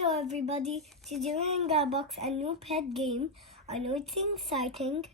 Hello everybody, today we're going to unbox a new pet game. I know it's exciting,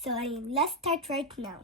so let's start right now.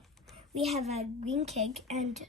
We have a green cake and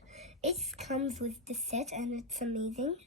it comes with the set and it's amazing.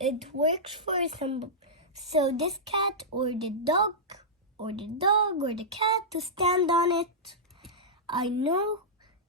It works for so this cat or the dog or the cat to stand on it. I know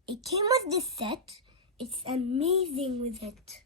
it came with this set. It's amazing with it.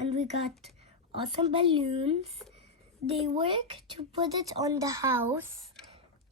And we got awesome balloons. They work to put it on the house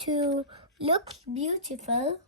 to look beautiful.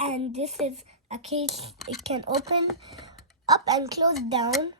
And this is a case. It can open up and close down.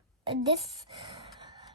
This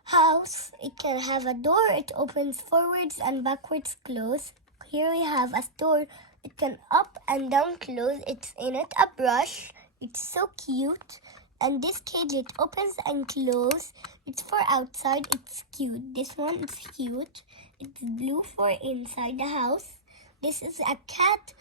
house, it can have a door. It opens forwards and backwards close. Here we have a door. It can up and down close. It's in it a brush. It's so cute. And this cage, it opens and closes. It's for outside. It's cute. This one is cute. It's blue for inside the house. This is a cat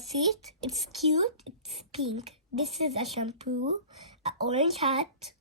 seat. It's cute. It's pink. This is a shampoo, an orange hat,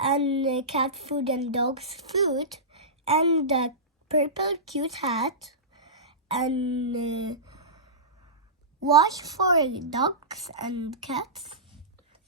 and cat food and dog's food, and a purple cute hat, and wash for dogs and cats.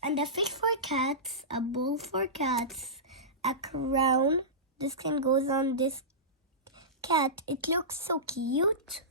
And a fish for cats, a bowl for cats, a crown. This can goes on this cat. It looks so cute.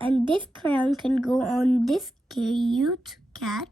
And this crown can go on this cute cat.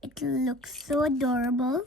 It looks so adorable.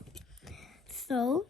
So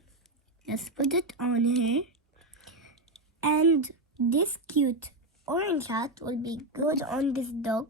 let's put it on here. And this cute orange hat will be good on this dog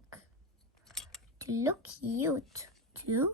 to look cute too.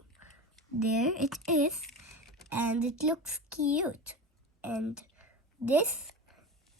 There it is, and it looks cute. And this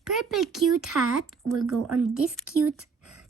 purple cute hat will go on this cute,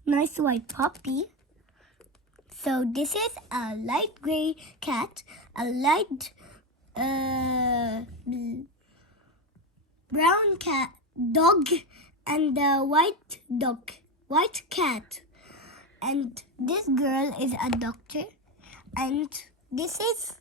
nice white puppy. So this is a light gray cat, a light brown cat dog, and a white cat. And this girl is a doctor, and this is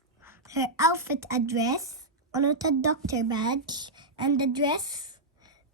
her outfit, a dress, on it a doctor badge, and a dress,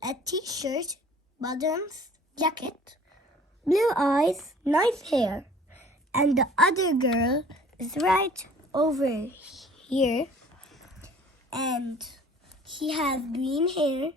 a t-shirt, buttons, jacket, blue eyes, nice hair. And the other girl is right over here, and she has green hair,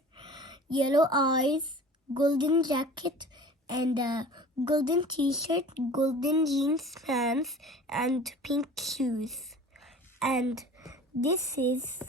yellow eyes, golden jacket, and a golden t-shirt, golden jeans pants, and pink shoes. And this is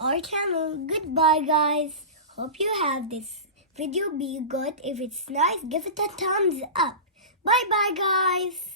our channel. Goodbye guys. Hope you have this video be good. If it's nice, give it a thumbs up. Bye bye guys.